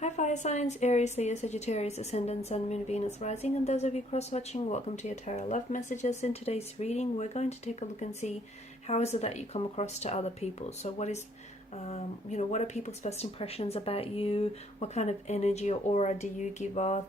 Hi fire signs, Aries, Leo, Sagittarius, Ascendant, Sun, Moon, Venus, Rising, and those of you cross-watching, welcome to your Tarot Love Messages. In today's reading, we're going to take a look and see how is it that you come across to other people. So what is, what are people's first impressions about you? What kind of energy or aura do you give off?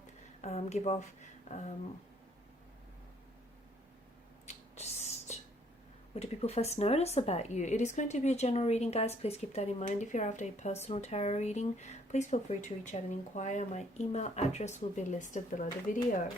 What do people first notice about you? It is going to be a general reading, guys. Please keep that in mind. If you're after a personal tarot reading, please feel free to reach out and inquire. My email address will be listed below the video.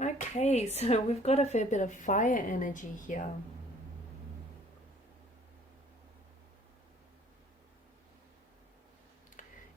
Okay, so we've got a fair bit of fire energy here.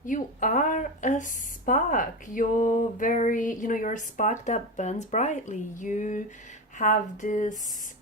You are a spark. You're very, you're a spark that burns brightly. You have this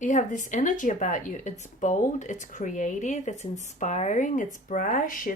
energy about you. It's bold, it's creative, it's inspiring, it's brash,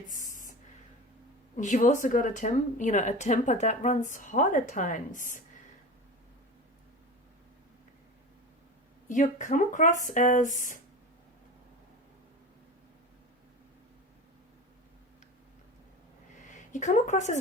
you've also got a temper that runs hot at times. You come across as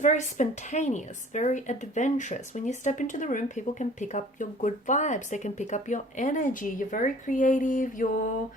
very spontaneous, very adventurous. When you step into the room, people can pick up your good vibes. They can pick up your energy. You're very creative. You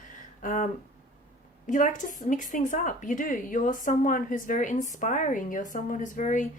like to mix things up. You do. You're someone who's very inspiring. You're someone who's very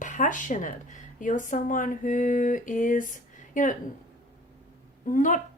passionate. You're someone who is, not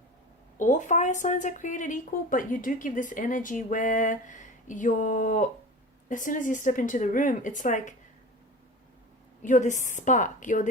all fire signs are created equal, but you do give this energy where as soon as you step into the room, it's like you're this spark. You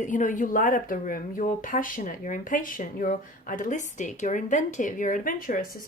light up the room. You're passionate. You're impatient. You're idealistic. You're inventive. You're adventurous. You're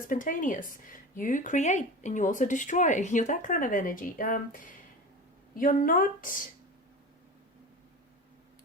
spontaneous. You create and you also destroy. You're that kind of energy.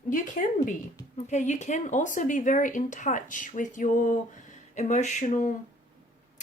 You can be, okay? You can also be very in touch with your emotional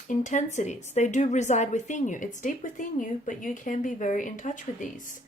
intensities. They do reside within you. It's deep within you, but you can be very in touch with these.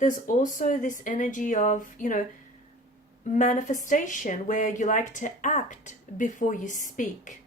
There's also this energy of, manifestation where you like to act before you speak.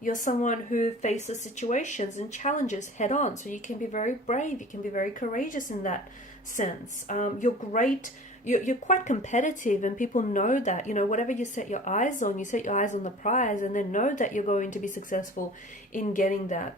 You're someone who faces situations and challenges head on, so you can be very brave. You can be very courageous in that sense. You're great. You're quite competitive, and people know that. Whatever you set your eyes on, you set your eyes on the prize, and then know that you're going to be successful in getting that.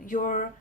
You're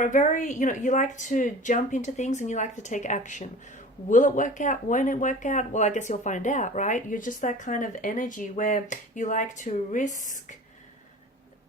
a very, you like to jump into things and you like to take action. Will it work out? Won't it work out? Well, I guess you'll find out, right? You're just that kind of energy where you like to risk.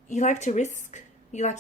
You like to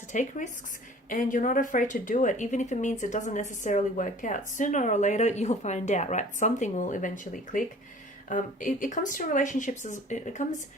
take risks, and you're not afraid to do it, even if it means it doesn't necessarily work out. Sooner or later, you'll find out, right? Something will eventually click. It comes to relationships. It comes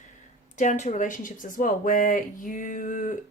down to relationships as well, where you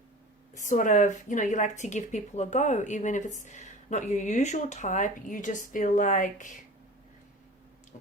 sort of, you like to give people a go, even if it's not your usual type. You just feel like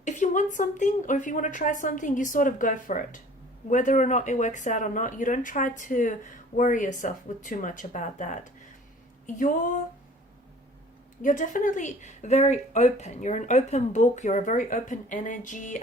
if you want something or if you want to try something, you sort of go for it. Whether or not it works out or not, you don't try to worry yourself with too much about that. You're definitely very open. You're an open book. You're a very open energy.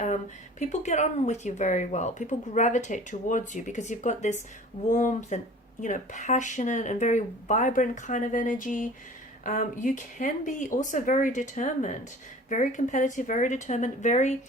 People get on with you very well. People gravitate towards you because you've got this warmth and, passionate and very vibrant kind of energy. You can be also very determined, very competitive, very determined, very,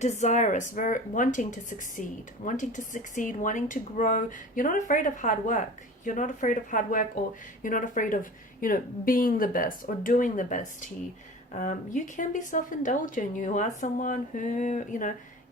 desirous, very wanting to succeed, wanting to grow. You're not afraid of hard work. You're not afraid of hard work, or you're not afraid of, being the best or doing the best here. You can be self-indulgent. You are someone who,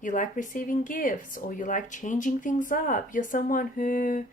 you like receiving gifts, or you like changing things up. You're someone who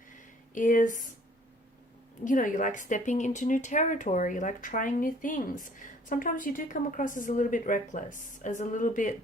is, you know, you like stepping into new territory, you like trying new things. Sometimes you do come across as a little bit reckless, as a little bit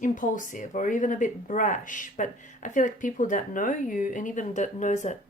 impulsive, or even a bit brash. But I feel like people that know you, and even those that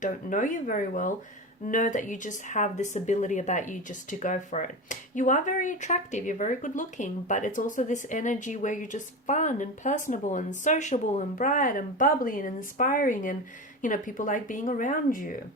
don't know you very well, know that you just have this ability about you just to go for it. You are very attractive, you're very good looking, but it's also this energy where you're just fun and personable and sociable and bright and bubbly and inspiring, and, you know, people like being around you.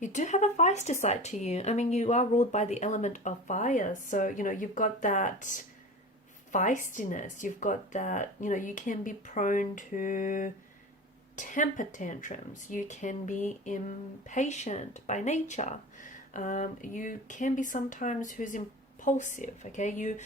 You do have a feisty side to you. I mean, you are ruled by the element of fire, so, you know, you've got that feistiness, you've got that, you know, you can be prone to temper tantrums, you can be impatient by nature, you can be sometimes who's impulsive, okay, you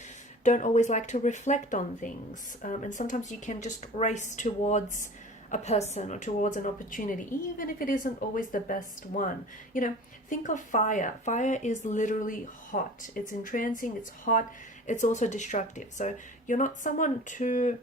don't always like to reflect on things, and sometimes you can just race towards a person or towards an opportunity, even if it isn't always the best one. You know, think of fire. Fire is literally hot. It's entrancing, it's hot, it's also destructive. So you're not someone to,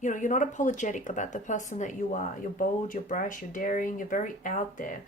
you know, you're not apologetic about the person that you are. You're bold, you're brash, you're daring, you're very out there.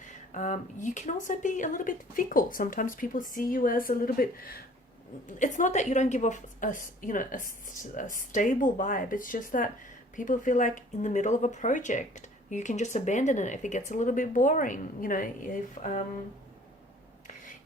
You can also be a little bit fickle. Sometimes people see you as a little bit, it's not that you don't give off a stable vibe. It's just that people feel like in the middle of a project, you can just abandon it if it gets a little bit boring. You know,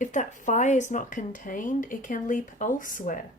if that fire is not contained, it can leap elsewhere.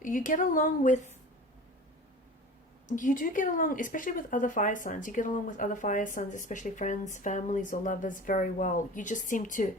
You do get along, especially with other fire signs. You get along with other fire signs, especially friends, families, or lovers, very well. You just seem to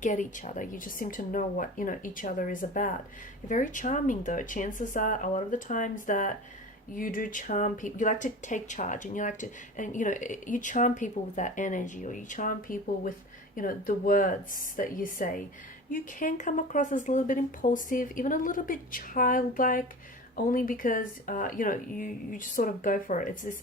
get each other. You just seem to know what, you know, each other is about. You're very charming, though. Chances are, a lot of the times that you do charm people, you like to take charge, and you like to, and, you know, you charm people with that energy, or you charm people with, you know, the words that you say. You can come across as a little bit impulsive, even a little bit childlike, only because, you know, you just sort of go for it. It's this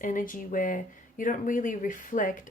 energy where you don't really reflect,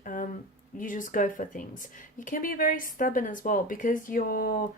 you just go for things. You can be very stubborn as well, because you're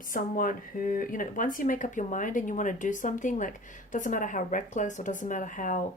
someone who, you know, once you make up your mind and you want to do something, like, doesn't matter how reckless or doesn't matter how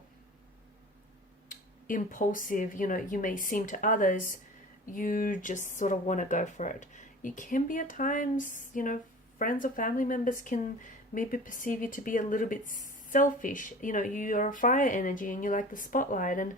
impulsive, you know, you may seem to others, you just sort of want to go for it. You can be at times, you know, friends or family members can maybe perceive you to be a little bit selfish. You know, you're a fire energy and you like the spotlight, and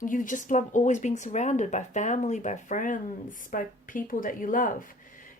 you just love always being surrounded by family, by friends, by people that you love.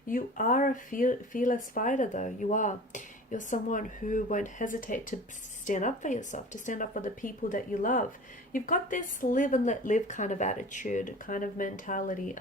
You are a fearless fighter, though. You are. You're someone who won't hesitate to stand up for yourself, to stand up for the people that you love. You've got this live and let live kind of attitude, kind of mentality.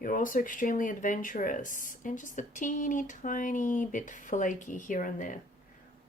You're also extremely adventurous and just a teeny tiny bit flaky here and there.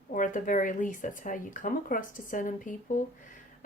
Or at the very least, that's how you come across to certain people.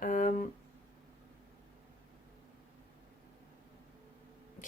You're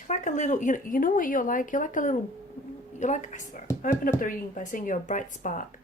like a little, you know what you're like? You're like a little, I open up the reading by saying you're a bright spark.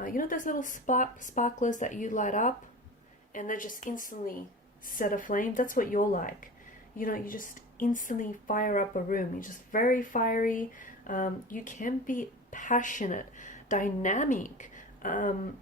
You know those little sparklers that you light up and they just instantly set aflame? That's what you're like. You know, you just instantly fire up a room. You're just very fiery. You can be passionate, dynamic. And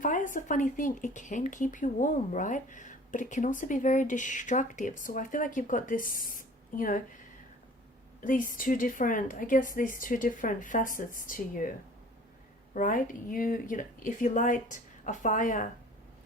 fire's a funny thing. It can keep you warm, right? But it can also be very destructive. So I feel like you've got this, you know, these two different facets to you, right? You know, if you light a fire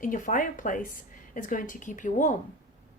in your fireplace, it's going to keep you warm.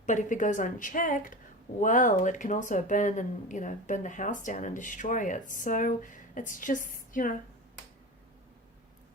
But if it goes unchecked, well, it can also burn and, you know, burn the house down and destroy it. So it's just, you know,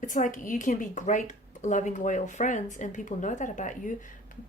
it's like you can be great, loving, loyal friends, and people know that about you.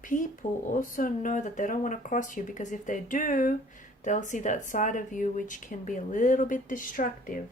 People also know that they don't want to cross you, because if they do, they'll see that side of you which can be a little bit destructive.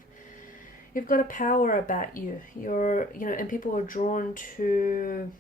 You've got a power about you. You're, you know, and people are drawn to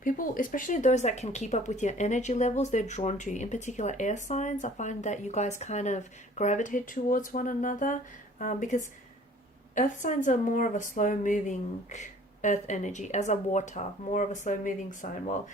people, especially those that can keep up with your energy levels. They're drawn to you. In particular, air signs. I find that you guys kind of gravitate towards one another, because Earth signs are more of a slow moving earth energy, as a water, more of a slow moving sign. While,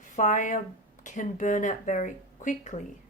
fire can burn out very quickly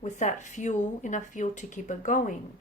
with that fuel, enough fuel to keep it going.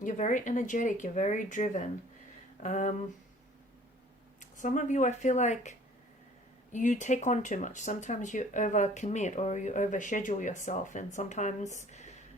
You're very energetic, you're very driven. Some of you, I feel like you take on too much. Sometimes you overcommit or you overschedule yourself, and sometimes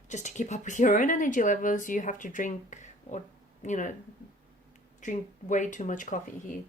just to keep up with your own energy levels, you have to drink drink way too much coffee here.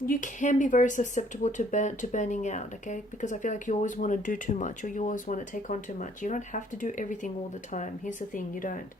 You can be very susceptible to burning out, okay? Because I feel like you always want to do too much, or you always want to take on too much. You don't have to do everything all the time. Here's the thing, you don't.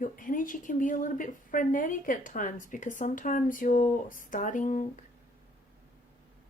Your energy can be a little bit frenetic at times, because sometimes you're starting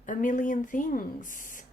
a million things.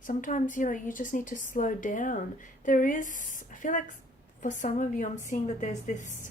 Sometimes, you just need to slow down. I feel like for some of you, I'm seeing that there's this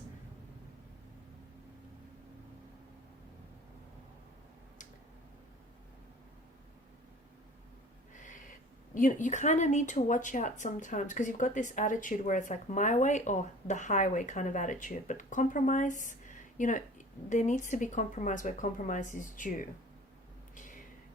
you kind of need to watch out sometimes, because you've got this attitude where it's like my way or the highway kind of attitude. But compromise, there needs to be compromise where compromise is due.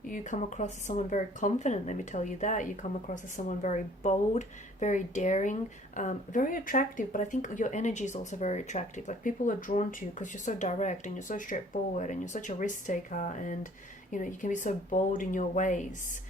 You come across as someone very confident, let me tell you that. You come across as someone very bold, very daring, very attractive, but I think your energy is also very attractive. Like, people are drawn to you because you're so direct and you're so straightforward and you're such a risk taker, and you can be so bold in your ways.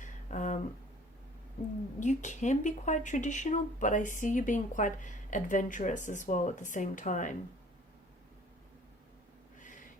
You can be quite traditional, but I see you being quite adventurous as well at the same time.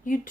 You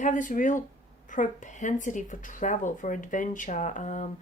have this real propensity for travel, for adventure,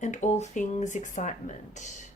and all things excitement.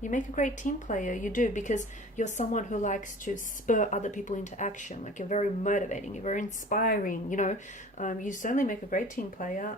You make a great team player, you do, because you're someone who likes to spur other people into action. Like, you're very motivating, you're very inspiring, you certainly make a great team player.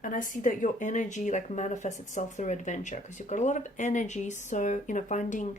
And I see that your energy manifests itself through adventure, because you've got a lot of energy. So, finding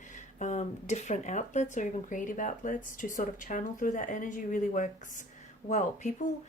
different outlets or even creative outlets to sort of channel through that energy really works well. People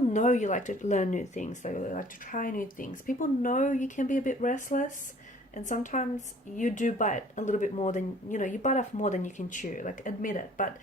know you like to learn new things. They like to try new things. People know you can be a bit restless, and sometimes you do bite a little bit more than, you bite off more than you can chew. Admit it. But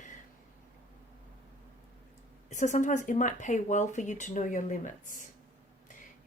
so sometimes it might pay well for you to know your limits.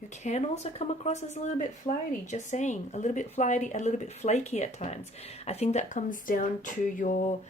You can also come across as a little bit flighty, just saying. A little bit flighty, a little bit flaky at times. I think that comes down to your,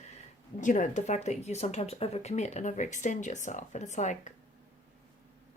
the fact that you sometimes overcommit and overextend yourself. And it's like,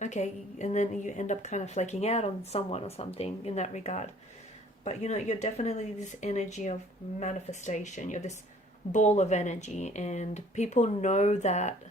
okay, and then you end up kind of flaking out on someone or something in that regard. But, you're definitely this energy of manifestation. You're this ball of energy, and people know that,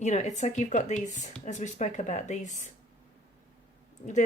it's like you've got these, as we spoke about, there's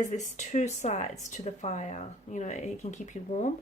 this two sides to the fire. It can keep you warm.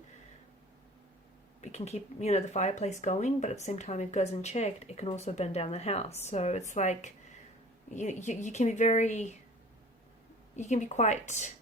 It can keep, the fireplace going, but at the same time, if it goes unchecked, it can also burn down the house. So it's like, you can be quite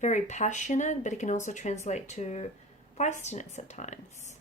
very passionate, but it can also translate to feistiness at times.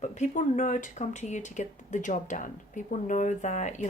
But people know to come to you to get the job done. People know that,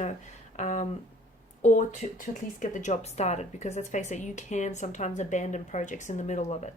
or to at least get the job started, because let's face it, you can sometimes abandon projects in the middle of it.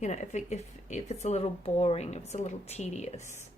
If it's a little boring, if it's a little tedious.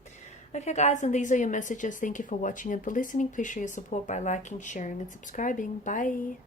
Okay, guys, and these are your messages. Thank you for watching and for listening. Please show your support by liking, sharing, and subscribing. Bye.